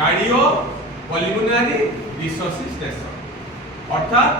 cardio पल्मोनारी resuscitation अर्थात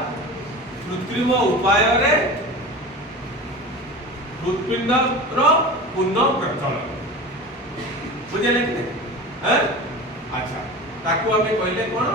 कृत्रिम उपाय रे हृदपिंड पुनः प्रचलन बुझे कि अच्छा ताकू आम कहले कौन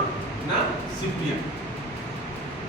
ना सीपीएम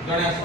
जड़े आस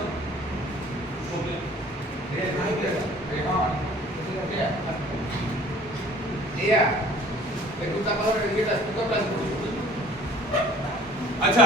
अच्छा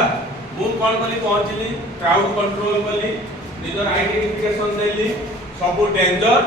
मु कौन कली पहुंचली क्राउड कंट्रोल कली निजर आइडेंटिफिकेशन देली सब डेंजर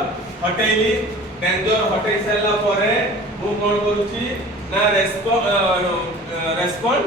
हटेली डेंजर हटे सारा परे मु कौन करूची ना रेस्पॉन्ड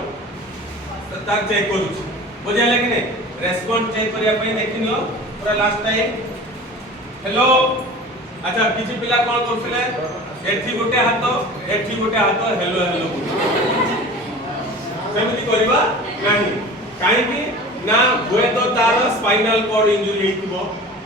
तार चेक करूची बुझाइले कि नहीं रेस्पॉन्ड चेक करिया पई देखिनो पूरा लास्ट टाइम हेलो अच्छा किछि पिला कोन करथिले एठी गोटे हाथ हेलो हेलो सेमिति करबा नाही काहे कि ना हुए तो तार स्पाइनल कॉर्ड इंजुरी हेतिबो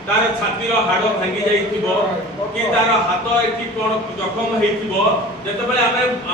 तार छातीर हाड़ भांगी जाइथिबो कि तार हाथ एठी कोन जखम हेतिबो जते बेले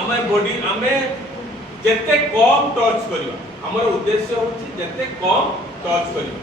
आमे बॉडी आमे जते कम टच करबा हमर उद्देश्य होछि जते कम टच करबा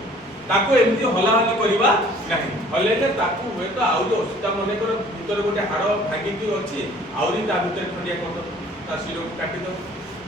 ताको एमती हलाहली करबा नाही हलेले ताको हुए तो आउ जो अସୁବିଧା मने कर भीतर गोटे हाड़ भांगी कि अछि आउरी ता भीतर खंडिया कर ता शिरो काटि दो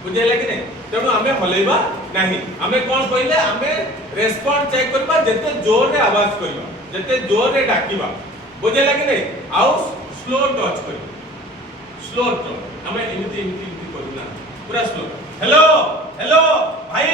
बुझेला कि नहीं तेणु आमे हलेबा नाही आमे कोन कहले आमे रेस्पॉन्ड चेक करबा जते जोर रे आवाज करबा जते जोर रे डाकिबा बुझेला कि नहीं आउ स्लो टच करबा स्लो टच आमे इमिति करूना पूरा स्लो हेलो हेलो भाई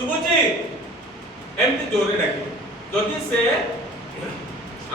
सुबुची एमती जोर रे डाकिबा जदि से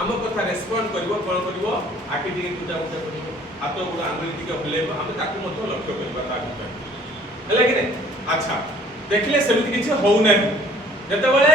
आम कथा रेस्पॉन्ड करिवो कोन करिवो आखि टिके गुजा गुजा करिवो हाथ गुडा आंगुली टिके हलेबो हम ताकू मतो लक्ष्य करबा ता भीतर हला कि नहीं अच्छा देखले सेमिति किछि होउ नाही जते बेले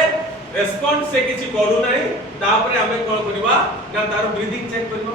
रेस्पॉन्ड से किछि करू नाही तापरे हमें कोन करबा ना तार ब्रीथिंग चेक करबो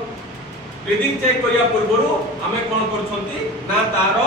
ब्रीथिंग चेक करिया पूर्वरु हमें कोन करछंती ना तार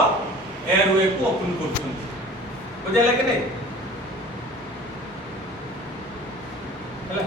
एयरवे को ओपन करछंती बुझाइला कि नहीं हला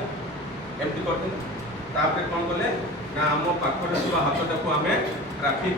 एमती करते तापरे कोन करले ना हम पाखरे सुबा हाथ को हमें राखी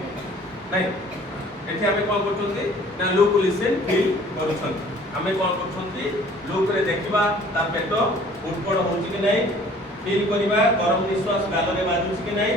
नहीं एठी हमें कोन करछंती ना लुक लिसन फील करछंती हमें कोन करछंती लुक रे देखिबा ता पेट उठपड़ होउची कि नहीं फील करिबा गरम निश्वास गाल रे बाजुची कि नहीं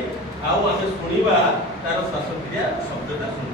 आउ हमें सुनिबा तार श्वासक्रिया शब्दटा सुन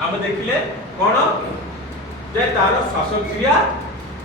हम देखिले कोन जे तार श्वासक्रिया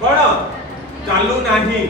कोन चालू नाही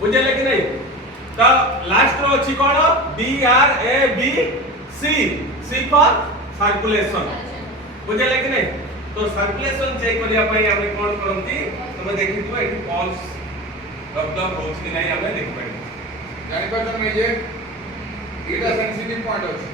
बुझले कि नहीं तो लास्ट रो अछि कोन D R A B C C for circulation बुझले कि नहीं तो सर्कुलेशन चेक करिया पई हम कोन करंती तमे देखिथिबो एठी पल्स डॉक्टर होछ कि नहीं हमें देख पाइ जानि पर तमे जे एटा सेंसिटिव पॉइंट अछि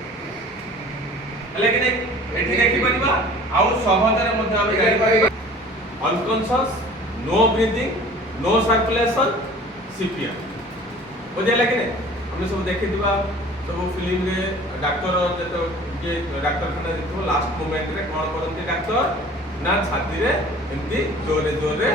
हले कि नहीं एठी देखि परिबा आउ सहजरे मध्ये हम जानि पाइ unconscious no breathing no circulation CPR बुझले कि नहीं हम सब देखिथिबा सब फिल्म रे डॉक्टर जतो जे डॉक्टर खाना देखो लास्ट मोमेंट रे कोन करंती डॉक्टर ना छाती रे एमती जोरे जोरे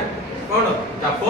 कोन चाप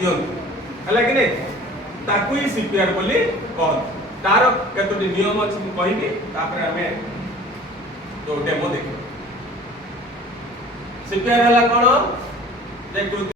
दियन हला कि नहीं ताकू ही सीपीआर बोली कोन तार केतोटी नियम अछि मु कहिबी तापर हमें जो डेमो देखिबो सीपीआर हला कोन जे